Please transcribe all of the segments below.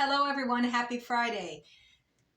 Hello everyone, happy Friday.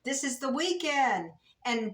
This is the weekend and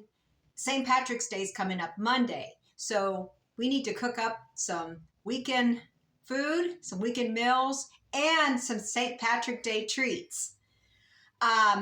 St. Patrick's Day is coming up Monday. So we need to cook up some weekend food, some weekend meals, and some St. Patrick Day treats.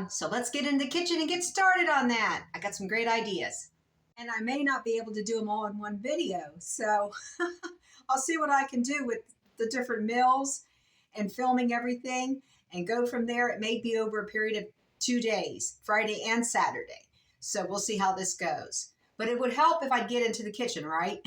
So let's get in the kitchen and get started on that. I got some great ideas. And I may not be able to do them all in one video. So I'll see what I can do with the different meals and filming everything and go from there. It may be over a period of 2 days, Friday and Saturday. So we'll see how this goes. But it would help if I'd get into the kitchen, right?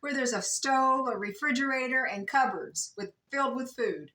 Where there's a stove, a refrigerator, and cupboards filled with food.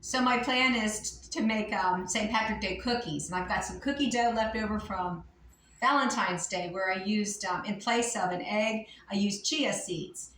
So my plan is to make St. Patrick Day cookies. And I've got some cookie dough left over from Valentine's Day where I used, in place of an egg, I used chia seeds.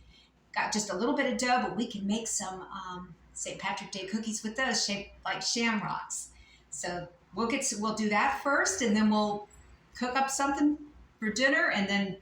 Got just a little bit of dough, but we can make some St. Patrick Day cookies with those shaped like shamrocks. So we'll do that first, and then we'll cook up something for dinner, and then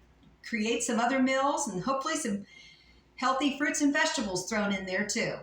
create some other meals, and hopefully some healthy fruits and vegetables thrown in there too.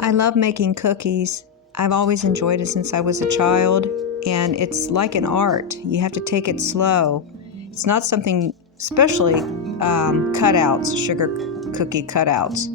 I love making cookies. I've always enjoyed it since I was a child, and it's like an art. You have to take it slow. It's not something, especially cutouts, sugar cookie cutouts.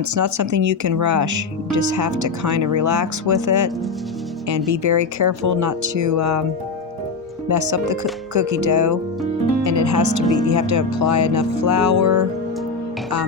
It's not something you can rush. You just have to kind of relax with it and be very careful not to mess up the cookie dough. And it has to be, you have to apply enough flour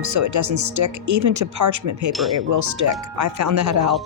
so it doesn't stick. Even to parchment paper, it will stick. I found that out.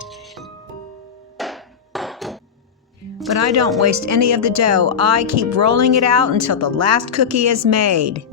But I don't waste any of the dough. I keep rolling it out until the last cookie is made.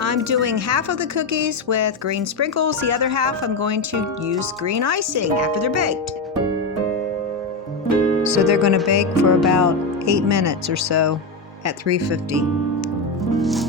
I'm doing half of the cookies with green sprinkles. The other half I'm going to use green icing after they're baked. So they're going to bake for about 8 minutes or so at 350.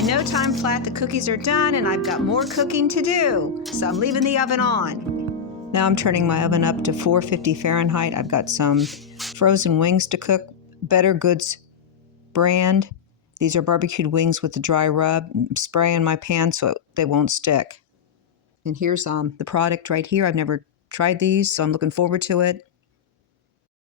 In no time flat, the cookies are done, and I've got more cooking to do. So I'm leaving the oven on. Now I'm turning my oven up to 450 Fahrenheit. I've got some frozen wings to cook, Better Goods brand. These are barbecued wings with the dry rub. Spray in my pan so they won't stick. And here's the product right here. I've never tried these, so I'm looking forward to it.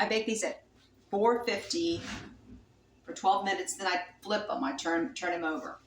I bake these at 450 for 12 minutes, then I flip them. I turn them over.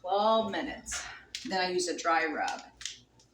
12 minutes. Then I use a dry rub.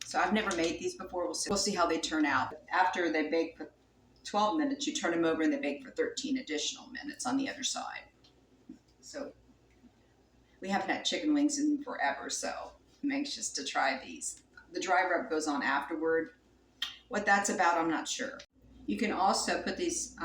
So I've never made these before. We'll see how they turn out. After they bake for 12 minutes, you turn them over and they bake for 13 additional minutes on the other side. So we haven't had chicken wings in forever, so I'm anxious to try these. The dry rub goes on afterward. What that's about, I'm not sure. You can also put these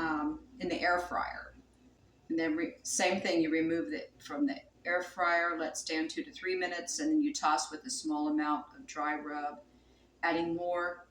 in the air fryer. And then same thing, you remove it from the air fryer, let stand 2 to 3 minutes, and then you toss with a small amount of dry rub, adding more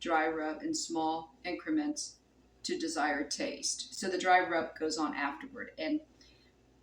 dry rub in small increments to desired taste. So the dry rub goes on afterward. And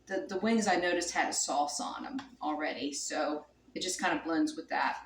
the wings I noticed had a sauce on them already, so it just kind of blends with that.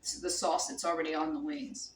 It's the sauce that's already on the wings.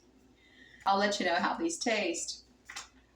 I'll let you know how these taste,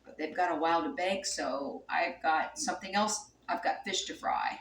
but they've got a while to bake, so I've got something else. I've got fish to fry.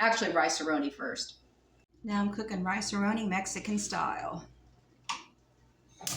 Actually, rice-a-roni first. Now I'm cooking rice-a-roni Mexican style. I'm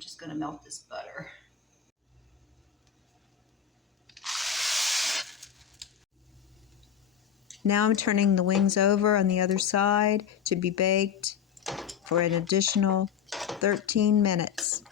just going to melt this butter. Now I'm turning the wings over on the other side to be baked for an additional 13 minutes.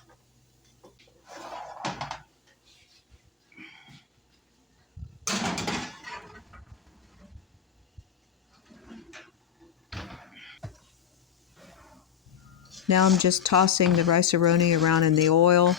Now I'm just tossing the rice-a-roni around in the oil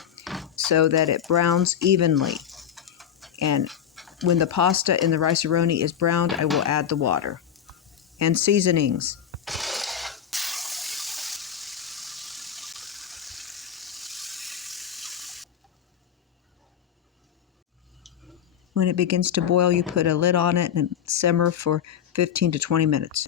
so that it browns evenly. And when the pasta in the rice-a-roni is browned, I will add the water and seasonings. When it begins to boil, you put a lid on it and simmer for 15 to 20 minutes.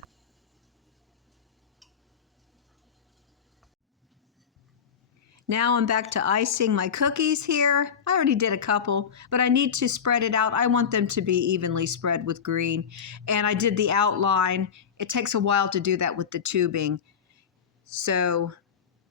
Now I'm back to icing my cookies here. I already did a couple, but I need to spread it out. I want them to be evenly spread with green. And I did the outline. It takes a while to do that with the tubing. So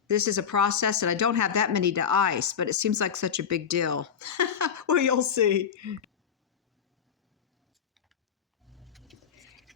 this is a process, and I don't have that many to ice, but it seems like such a big deal. Well, you'll see.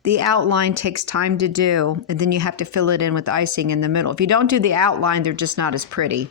The outline takes time to do, and then you have to fill it in with icing in the middle. If you don't do the outline, they're just not as pretty.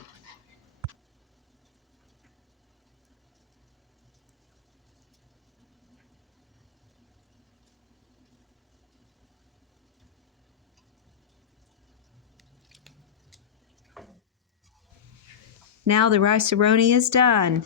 Now the rice-a-roni is done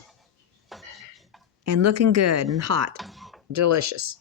and looking good and hot. Delicious.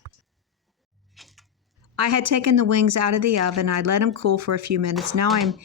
I had taken the wings out of the oven. I let them cool for a few minutes. Now I'm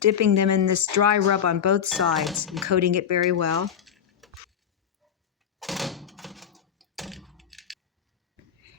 dipping them in this dry rub on both sides and coating it very well.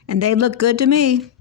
And they look good to me.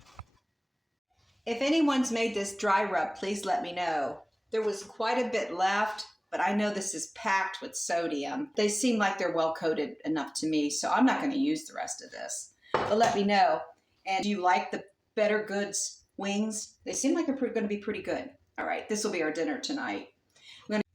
If anyone's made this dry rub, please let me know. There was quite a bit left, but I know this is packed with sodium. They seem like they're well coated enough to me, so I'm not going to use the rest of this. But let me know. And do you like the Better Goods wings? They seem like they're going to be pretty good. All right, this will be our dinner tonight.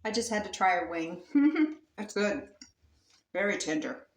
I just had to try a wing. That's good. Very tender.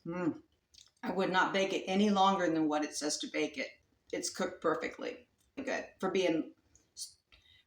I would not bake it any longer than what it says to bake it. It's cooked perfectly. Good. For being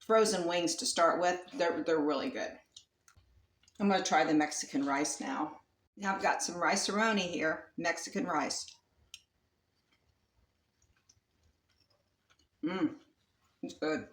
frozen wings to start with, they're really good. I'm going to try the Mexican rice now. Now I've got some rice-a-roni here, Mexican rice. It's good.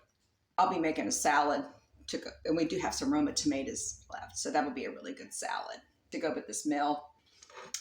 I'll be making a salad to go, and we do have some Roma tomatoes left, so that would be a really good salad to go with this meal.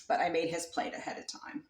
But I made his plate ahead of time.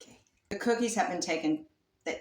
Okay. The cookies have been taken.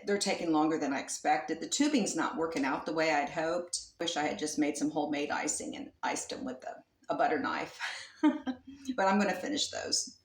They're taking longer than I expected. The tubing's not working out the way I'd hoped. Wish I had just made some homemade icing and iced them with a butter knife. But I'm going to finish those.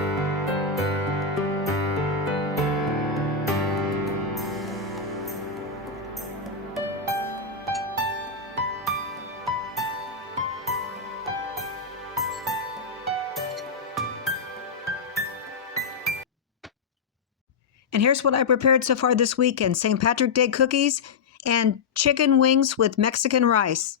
And here's what I prepared so far this weekend. St. Patrick's Day cookies and chicken wings with Mexican rice.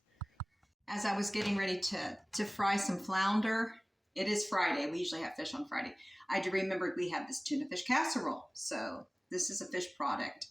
As I was getting ready to fry some flounder, it is Friday. We usually have fish on Friday. I remembered we have this tuna fish casserole. So this is a fish product.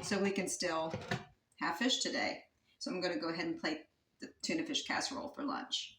So we can still have fish today. So I'm going to go ahead and plate the tuna fish casserole for lunch.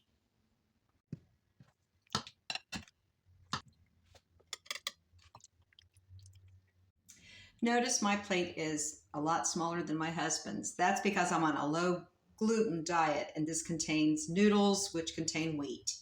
Notice my plate is a lot smaller than my husband's. That's because I'm on a low gluten diet, and this contains noodles, which contain wheat.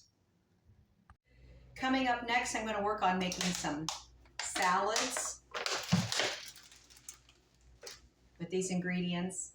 Coming up next, I'm going to work on making some salads with these ingredients.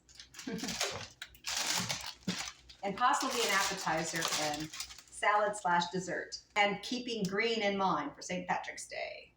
And possibly an appetizer and salad/dessert. And keeping green in mind for St. Patrick's Day.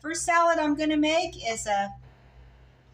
First salad I'm going to make is a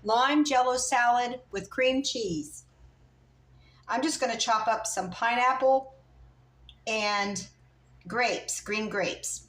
lime Jello salad with cream cheese. I'm just going to chop up some pineapple and grapes, green grapes.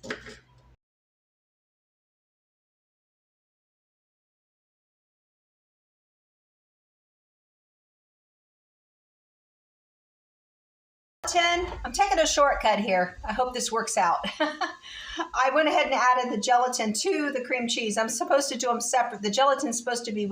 I'm taking a shortcut here. I hope this works out. I went ahead and added the gelatin to the cream cheese. I'm supposed to do them separate. The gelatin's supposed to be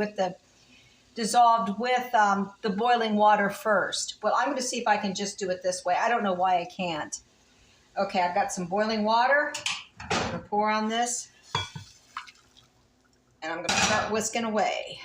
dissolved with the boiling water first. Well, I'm going to see if I can just do it this way. I don't know why I can't. Okay, I've got some boiling water. I'm going to pour on this. And I'm going to start whisking away.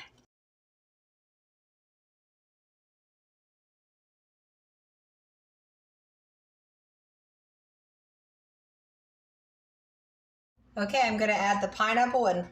Okay, I'm going to add the pineapple and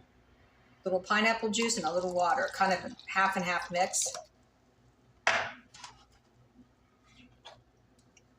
little pineapple juice and a little water, kind of a half and half mix.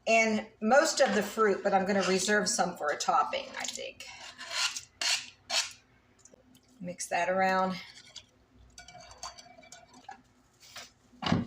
And most of the fruit, but I'm going to reserve some for a topping, I think. Mix that around. Another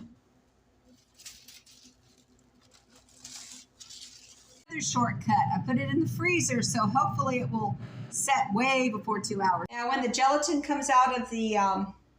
shortcut. I put it in the freezer, so hopefully it will set way before 2 hours. Now, when the gelatin comes out of the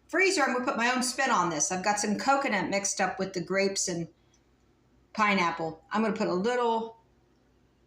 freezer, I'm going to put my own spin on this. I've got some coconut mixed up with the grapes and pineapple. I'm going to put a little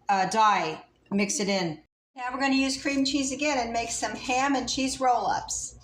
dye, mix it in. Now we're going to use cream cheese again and make some ham and cheese roll-ups.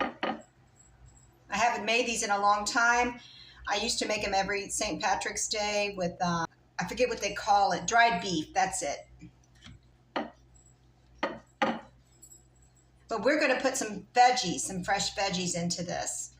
I haven't made these in a long time. I used to make them every St. Patrick's Day with, I forget what they call it, dried beef, that's it. But we're going to put some veggies, some fresh veggies into this.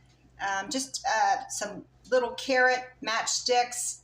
Just some little carrot matchsticks.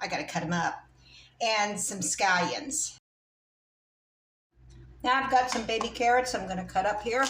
I got to cut them up. And some scallions. Now I've got some baby carrots I'm going to cut up here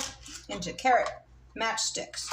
into carrot matchsticks.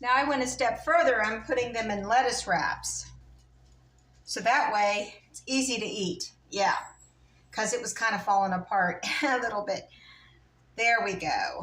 Now I went a step further. I'm putting them in lettuce wraps. So that way it's easy to eat. Yeah, because it was kind of falling apart a little bit. There we go.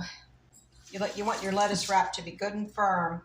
You want your lettuce wrap to be good and firm.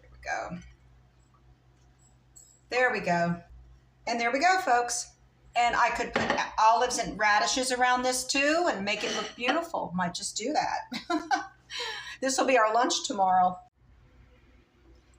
There we go. There we go. And there we go, folks. And I could put olives and radishes around this too and make it look beautiful. Might just do that. This will be our lunch tomorrow.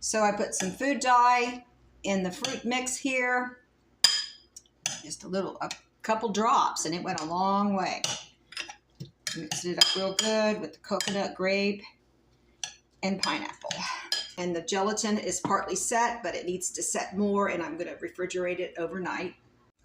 So I put some food dye in the fruit mix here. Just a couple drops, and it went a long way. Mixed it up real good with the coconut, grape, and pineapple. And the gelatin is partly set, but it needs to set more, and I'm going to refrigerate it overnight.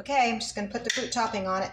Okay, I'm just going to put the fruit topping on it.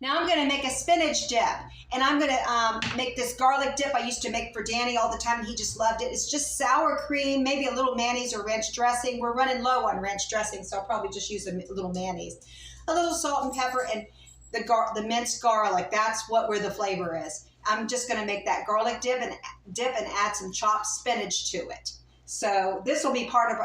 Now I'm going to make a spinach dip, and I'm going to make this garlic dip I used to make for Danny all the time, and he just loved it. It's just sour cream, maybe a little mayonnaise or ranch dressing. We're running low on ranch dressing, so I'll probably just use a little mayonnaise. A little salt and pepper, and the minced garlic. That's where the flavor is. I'm just going to make that garlic dip and add some chopped spinach to it. So this will be part of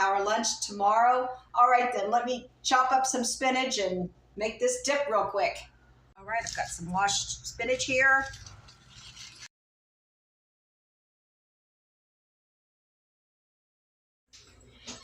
our lunch tomorrow. All right, then let me chop up some spinach and make this dip real quick. All right, I've got some washed spinach here.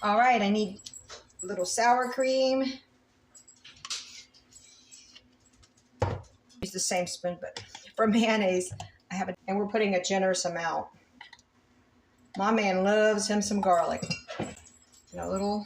All right, I need a little sour cream. Use the same spoon, but for mayonnaise, I have it, and we're putting a generous amount. My man loves him some garlic. And a little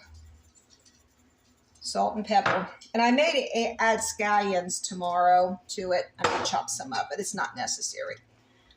salt and pepper. And I may add scallions tomorrow to it. I'm going to chop some up, but it's not necessary.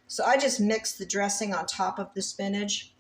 So I just mix the dressing on top of the spinach,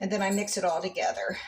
and then I mix it all together.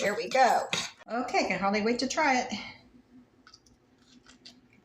There we go. Okay, can hardly wait to try it.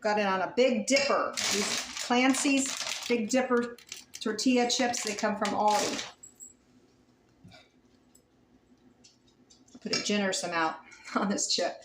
Got it on a big dipper. These Clancy's Big Dipper tortilla chips, they come from Aldi. Put a generous amount on this chip.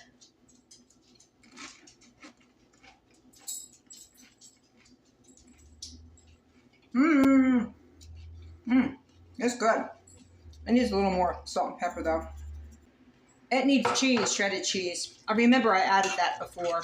It's good. It needs a little more salt and pepper though. It needs cheese, shredded cheese. I remember I added that before.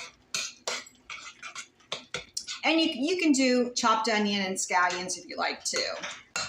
And you can do chopped onion and scallions if you like too.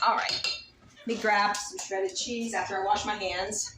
All right, let me grab some shredded cheese after I wash my hands.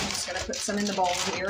I'm just gonna put some in the bowl here.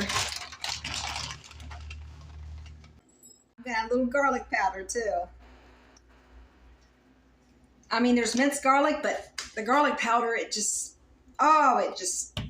I'm gonna add a little garlic powder too. I mean, there's minced garlic, but the garlic powder, it just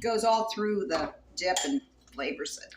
goes all through the dip and flavors it.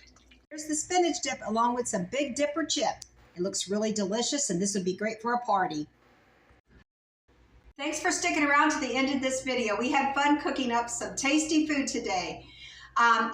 Here's the spinach dip along with some Big Dipper chips. It looks really delicious, and this would be great for a party. Thanks for sticking around to the end of this video. We had fun cooking up some tasty food today.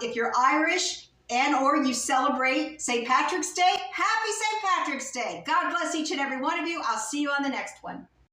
If you're Irish and or you celebrate St. Patrick's Day, happy St. Patrick's Day. God bless each and every one of you. I'll see you on the next one.